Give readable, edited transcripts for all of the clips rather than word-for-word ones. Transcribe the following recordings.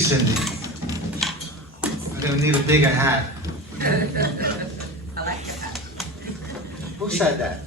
Cindy. I'm gonna need a bigger hat. I like that. Who said that?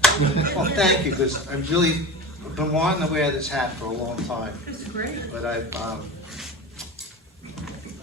Well, thank you, because I've really been wanting to wear this hat for a long time, That's great. but I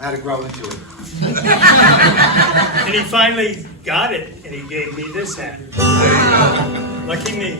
had to grow into it. And he finally got it, and he gave me this hat. Lucky me.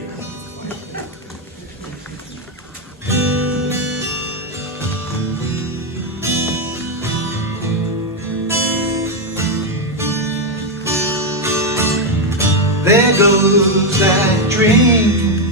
There goes that dream.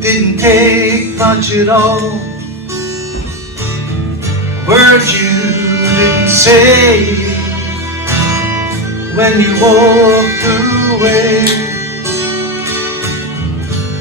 Didn't take much at all. Words you didn't say when you walked away.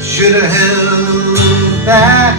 Should have held back,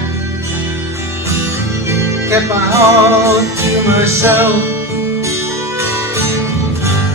kept my heart to myself.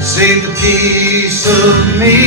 Save the piece of me.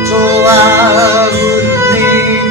It's all I would need.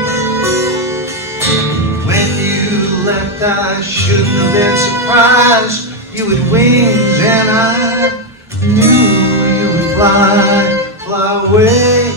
When you left, I shouldn't have been surprised. You had wings and I knew you would fly, fly away,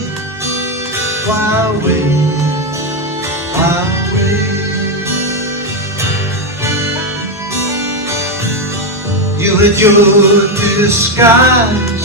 fly away, fly away. You hid your disguise,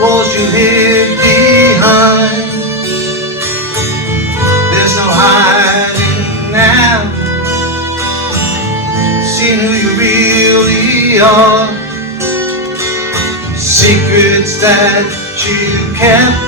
walls you hid behind. There's no hiding now, seeing who you really are. Secrets that you kept,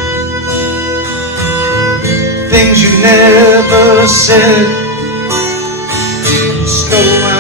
things you never said, stole my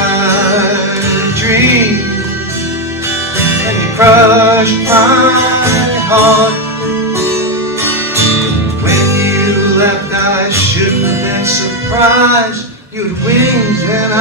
dream, and you crushed my heart. When you left, I shouldn't have been surprised. You had wings and I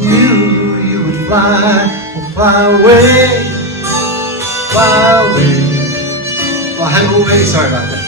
knew you would fly, fly away, fly away, fly away. Sorry about that.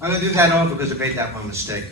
I'm going to do that over because I made that one mistake.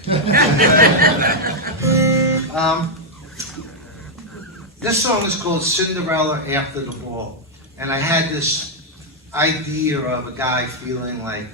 This song is called Cinderella After the Ball. And I had this idea of a guy feeling like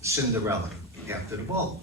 Cinderella after the ball.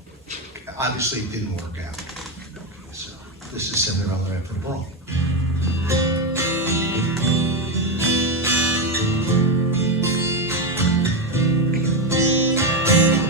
Obviously it didn't work out. So this is Cinderella After the Ball.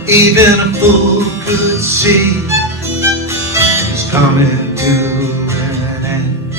Even a fool could see it's coming to an end.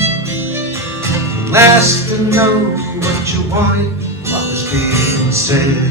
Last to know what you wanted, what was being said.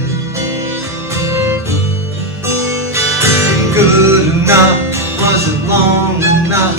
Good enough wasn't long enough.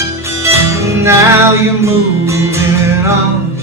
Now you're moving on,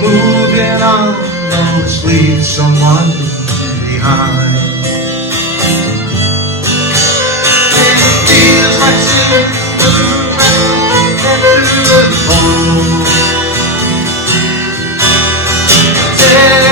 moving on. Always leave someone behind. Feels like Cinderella after the ball.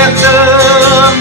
After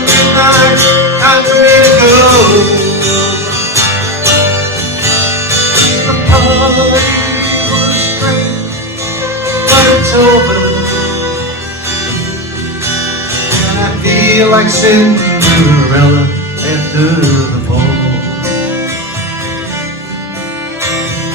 midnight, I'm ready to go. The party was great, but it's over. And I feel like Cinderella after the ball.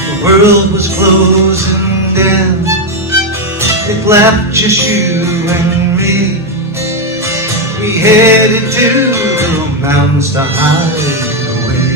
The world was closing down. It left just you and me. We headed to the mountains to hide away.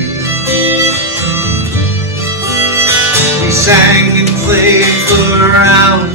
sang and played for hours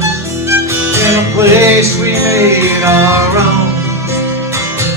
in a place we made our own.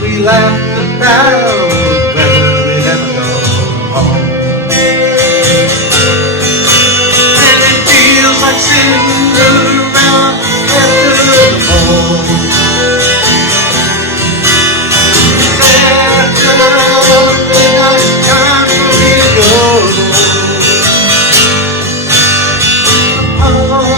We laughed about whether we'd ever go home. And it feels like Cinderella after the ball.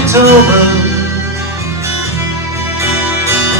It's over,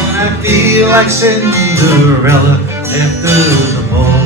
and I feel like Cinderella after the ball.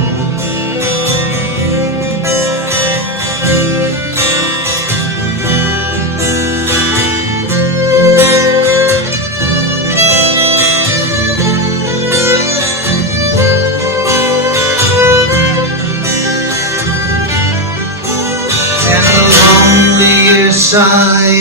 And the loneliest I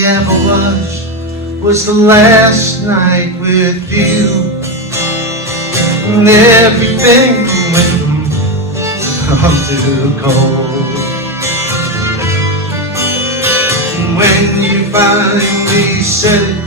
ever was the last night with you, and everything went too cold. And when you finally said it,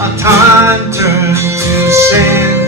our time turned to sand.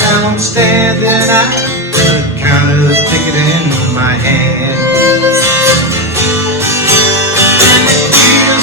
Now I'm standing at the counter, ticket in my hand.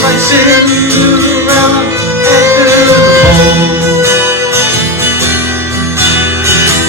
Like Cinderella after the ball.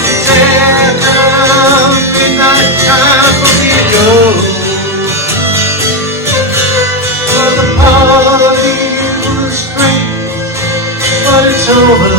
It's after midnight, time for me to go. Well, the party was great, but it's over,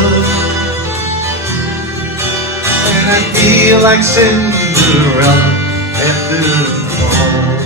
and I feel like Cinderella after the ball.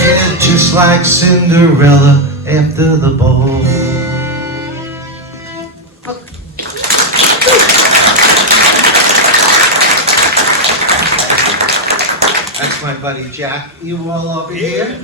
Yeah, just like Cinderella after the ball. That's my buddy Jack Ewald over here,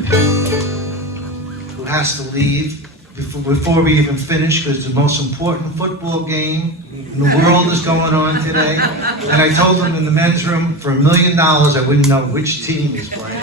who has to leave before we even finish, because the most important football game in the world is going on today. And I told him in the men's room, for $1 million, I wouldn't know which team he's playing.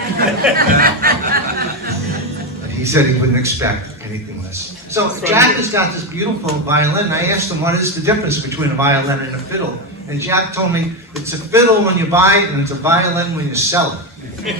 He said he wouldn't expect anything less. So Jack has got this beautiful violin, and I asked him what is the difference between a violin and a fiddle. And Jack told me it's a fiddle when you buy it, and it's a violin when you sell it.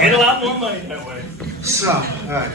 And a lot more money that way. So, all right.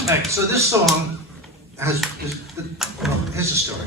All right, so this song here's a story.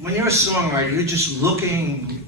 When you're a songwriter, you're just looking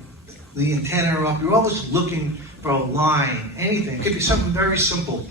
the antenna up. You're always looking for a line, anything. It could be something very simple,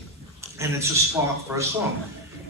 and it's a spark for a song.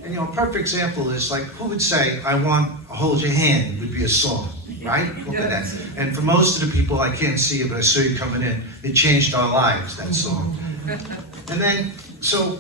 And a perfect example is like, who would say, "I want to hold your hand" would be a song, right? Look at that. And for most of the people, I can't see it, but I saw you coming in. It changed our lives, that song. And then, so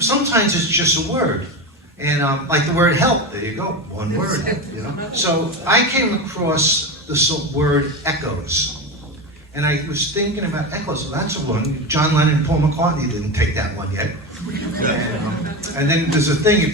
sometimes it's just a word. And like the word help, there you go, one word, So I came across the word echoes. And I was thinking about echoes, so that's a one. John Lennon and Paul McCartney didn't take that one yet. And then there's a thing,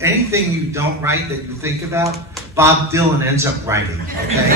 anything you don't write that you think about, Bob Dylan ends up writing, okay?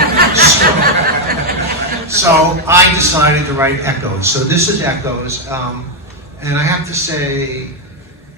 So I decided to write echoes. So this is echoes, and I have to say,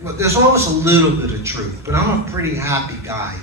well, there's always a little bit of truth, but I'm a pretty happy guy.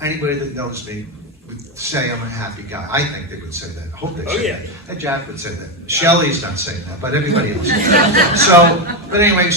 Anybody that knows me would say I'm a happy guy. I think they would say that. I hope they say that. And Jack would say that. Shelley's not saying that, but everybody else. But anyway,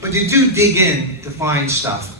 but you do dig in to find stuff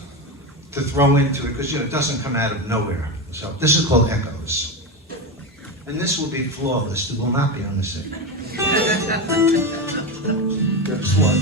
to throw into it, because it doesn't come out of nowhere. So this is called Echoes. And this will be flawless. It will not be on the same. There's one.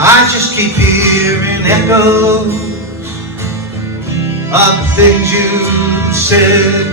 I just keep hearing echoes of the things you said,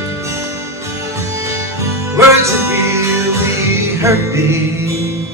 words that really hurt me,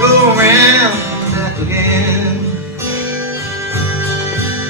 go around back again.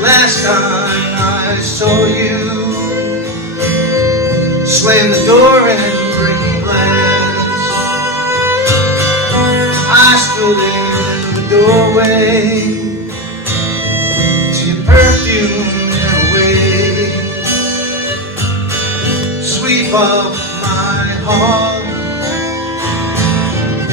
Last time I saw you slam the door and breaking glass, I stood in the doorway, to your perfume away. Sweep up my heart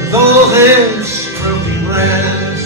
with all this broken glass.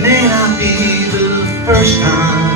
May not be the first time,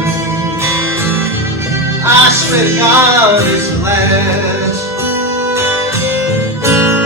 I swear to God it's the last.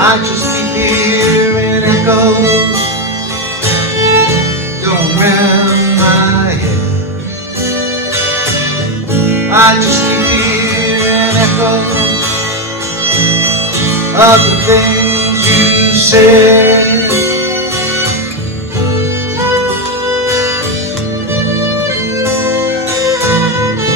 I just keep hearing echoes going round my head. I just keep hearing echoes of the things you said.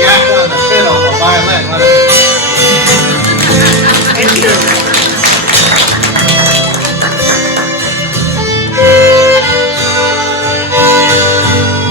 Jack on the fiddle or violin, whatever. Thank you.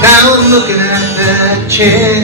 Now I'm looking at that chair,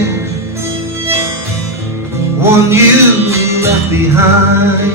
one you left behind.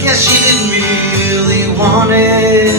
Guess you didn't really want it,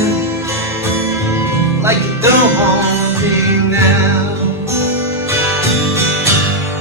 like you don't want me now.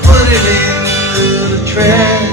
Put it in the trash,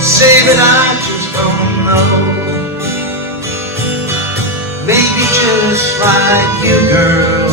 save it, I just don't know. Maybe just like you, girl,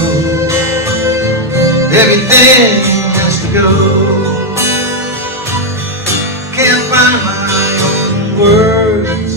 everything has to go. Can't find my own words,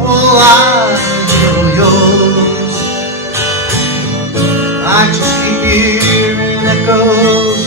all I know yours. I just keep hearing echoes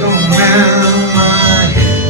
going round my head.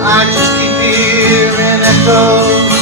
I just keep hearing echoes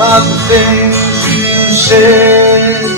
of the things you said.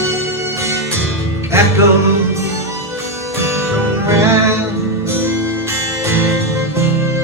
Echoes going round,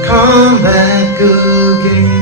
come back again.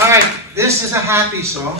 All right, this is a happy song.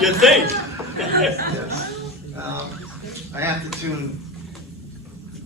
You think? I have to tune.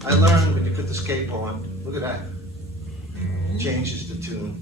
I learned when you put this cape on, look at that. It changes the tune.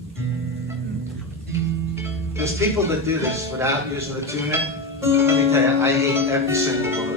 There's people that do this without using a tuner. Let me tell you, I hate every single one of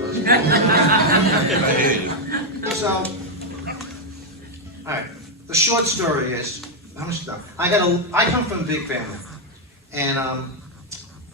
those. So, all right. The short story is, how much stuff? I come from a big family, and a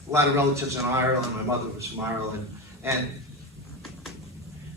lot of relatives in Ireland. My mother was from Ireland, and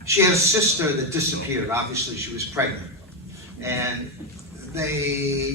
she had a sister that disappeared. Obviously, she was pregnant, and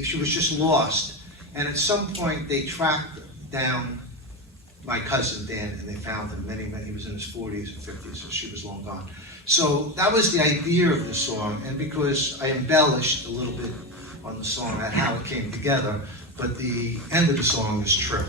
she was just lost. And at some point, they tracked down my cousin Dan, and they found him. He was in his 40s and 50s, so she was long gone. So that was the idea of the song, and because I embellished a little bit on the song at how it came together, but the end of the song is true.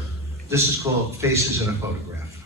This is called Faces in a Photograph.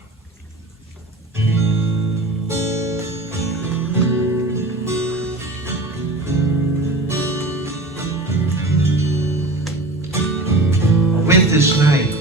A winter's night,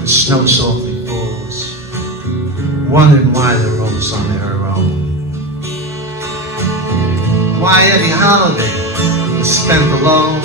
the snow softly falls, wondering why the roads on their own. Why any holiday was spent alone.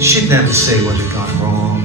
She'd never say what had gone wrong.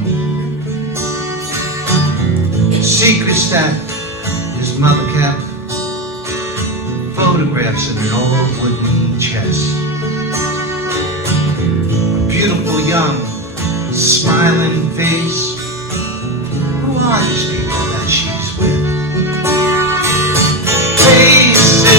Secrets that his mother kept, photographs in an old wooden chest. A beautiful young, smiling face. Who are these people that she's with? Faces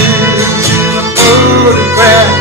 in a photograph.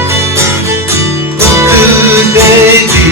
Who could they be?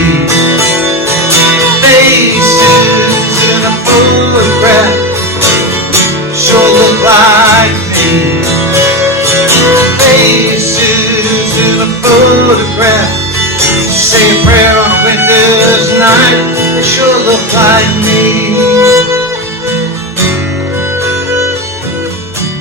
Faces in a photograph sure look like me. Faces like me.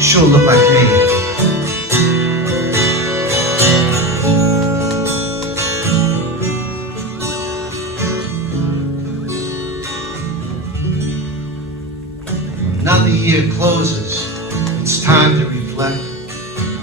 She'll look like me. Another year closes. It's time to reflect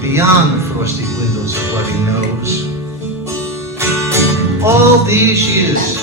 beyond the frosty windows of what he knows. All these years,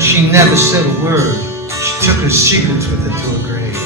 she never said a word. She took her secrets with her to her grave.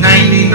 $99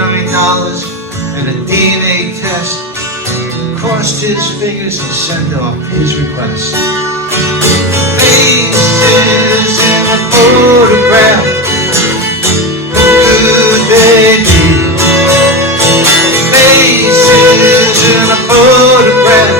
and a DNA test. Crossed his fingers and sent off his request. Faces in a photograph. Could they be? Faces in a photograph.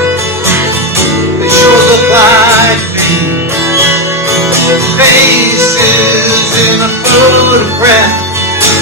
They sure look like me. Faces in a photograph.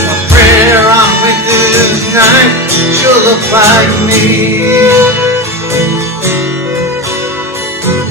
A prayer on winter's night. Sure look like me.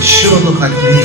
Sure look like me.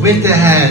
Winter had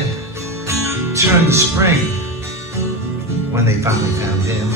turned to spring when they finally found him.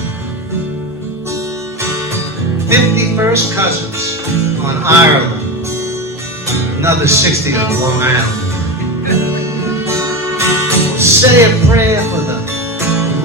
51st cousins on Ireland, another 60 on Long Island. Say a prayer for the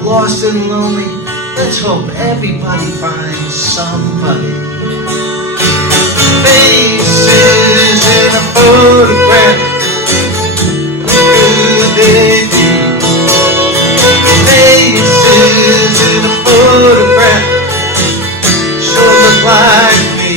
lost and lonely. Let's hope everybody finds somebody. Faces in a photograph. Could they be? Faces in a photograph. Sure look like me.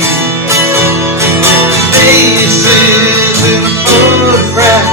Faces in a photograph.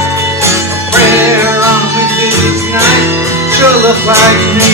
A prayer on winter's night. Sure look like me.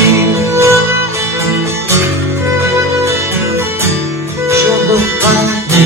Sure look like me.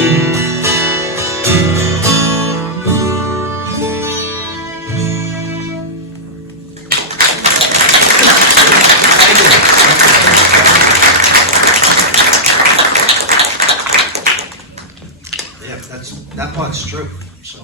That part's true. So,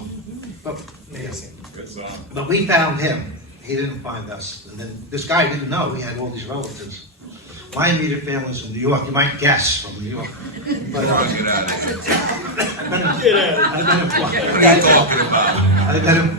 but we found him. He didn't find us. And then this guy didn't know he had all these relatives. My immediate family's in New York. You might guess from New York. But Get out of here.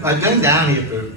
I've been down here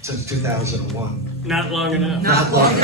since 2001. Not long enough. Not long.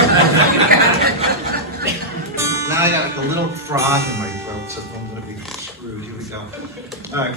Now I got like a little frog in my throat, so I'm going to be screwed. Here we go. All right.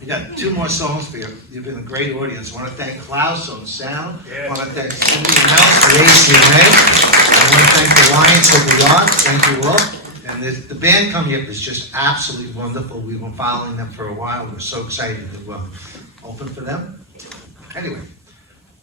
We got two more songs for you. You've been a great audience. I want to thank Klaus on sound. Yeah. I want to thank Cindy and Mel for the ACMA. I want to thank the Lions for the art. Thank you all. And the band coming up is just absolutely wonderful. We've been following them for a while. We're so excited to open for them. Anyway,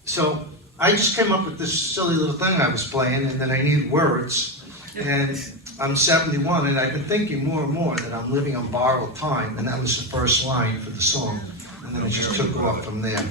so I just came up with this silly little thing I was playing, and then I needed words. And I'm 71, and I've been thinking more and more that I'm living on borrowed time, and that was the first line for the song. And then it just took off from there.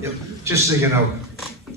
Yeah, just so you know,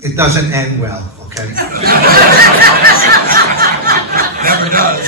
it doesn't end well, okay? Never does.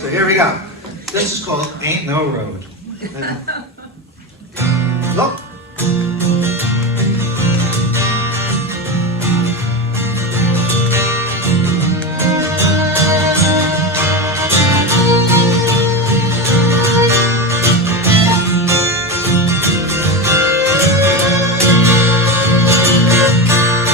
So here we go. This is called Ain't No Road. Look.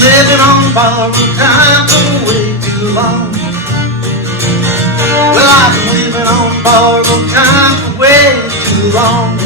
Living on borrowed time for way too long. Well, I've been living on borrowed time for way too long.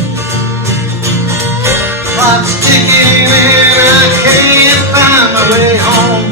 Clock's ticking and I can't find my way home.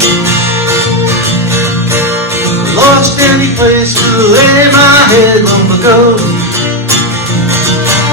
Lost any place to lay my head long ago.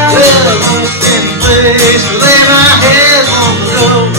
Well, lost any place to lay my head long ago.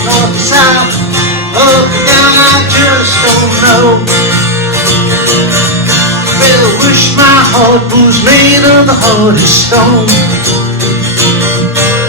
North, south, up and down, I just don't know. Well, I wish my heart was made of the hardest stone.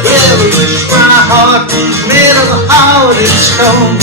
Well, I wish my heart was made of hard and stone.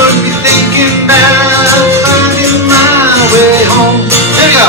Would be thinking about finding my way home. There you go.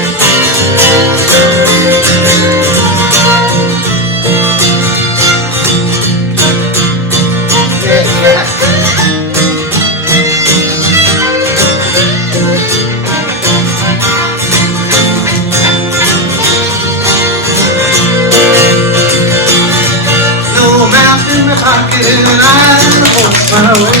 Pocket and I lost my way.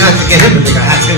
Not to get him to think I had to.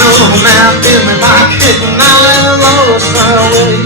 No map in my pocket and I lost my way.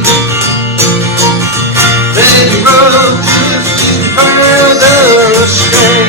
Baby road drifting further astray.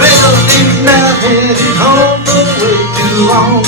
Well, thinking I've headed home for way too long.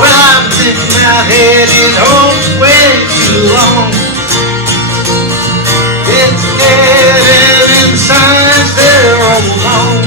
Well, I'm thinking I've headed home way too long. It's dead and signs they're all wrong.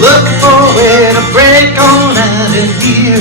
Looking for a way to break on out of here.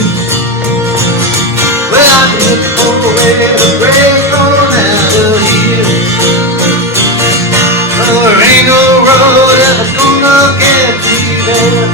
Well, I'm looking for a way to break on out of here. Well, there ain't no road ever gonna get me there.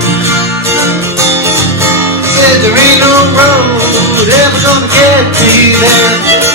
Said there ain't no road ever gonna get me there.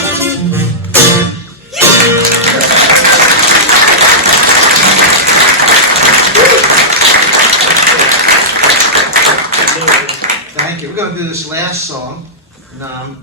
We're going to do this last song. And,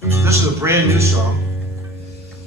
this is a brand new song.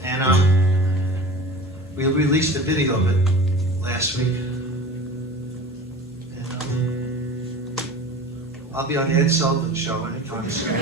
And we released a video of it last week. And I'll be on the Ed Sullivan Show anytime soon.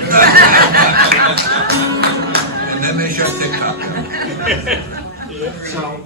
And then they shut TikTok down. So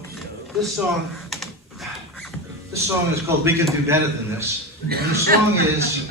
this song is called We Can Do Better Than This. And the song is,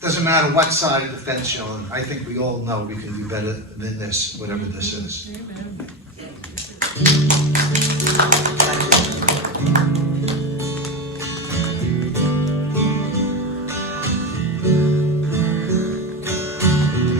doesn't matter what side of the fence you're on, I think we all know we can do better than this, whatever this is.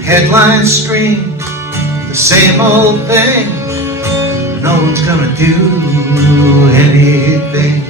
Headlines scream the same old thing. No one's gonna do anything.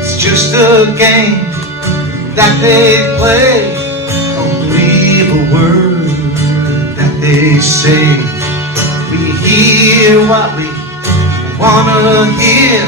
It's just a game that they play. Don't believe a word that they say. We hear what we wanna hear.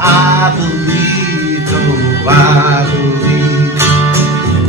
I believe, oh I believe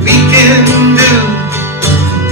we can do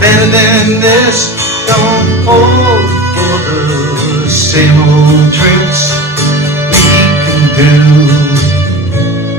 better than this. Don't fall for the same old tricks. We can do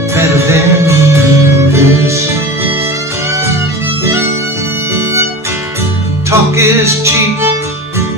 better than this. Talk is cheap,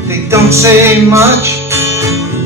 they don't say much.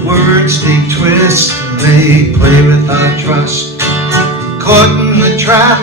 Words they twist and they play with our trust. Caught in the trap,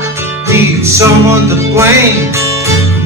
need someone to blame.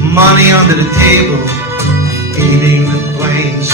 Money under the table, eating the flames.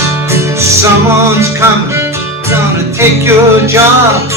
Someone's coming, gonna take your job.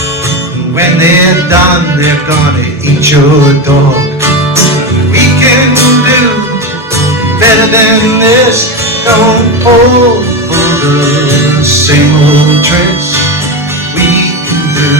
And when they're done, they're gonna eat your dog. We can do better than this. Don't fall for the same old tricks. We can do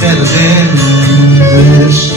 better than this.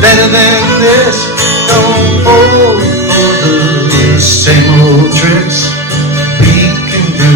Better than this, don't fall for the same old tricks. We can do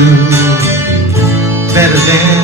better than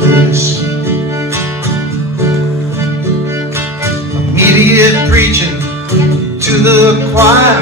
this. Immediate preaching to the choir,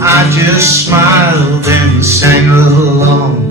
I just smiled and sang along.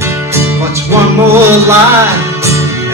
What's one more lie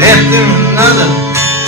after another?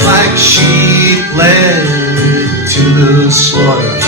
Like like sheep led to the slaughter.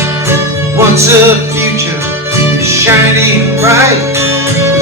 Once a future shining bright,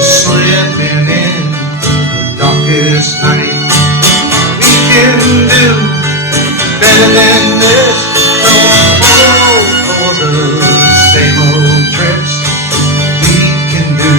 slipping in the darkest night. We can do better than this. Don't fall for the same old tricks. We can do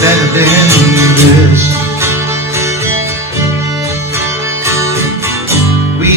better than this.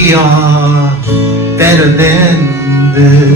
We are better than this.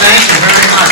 Thank you very much.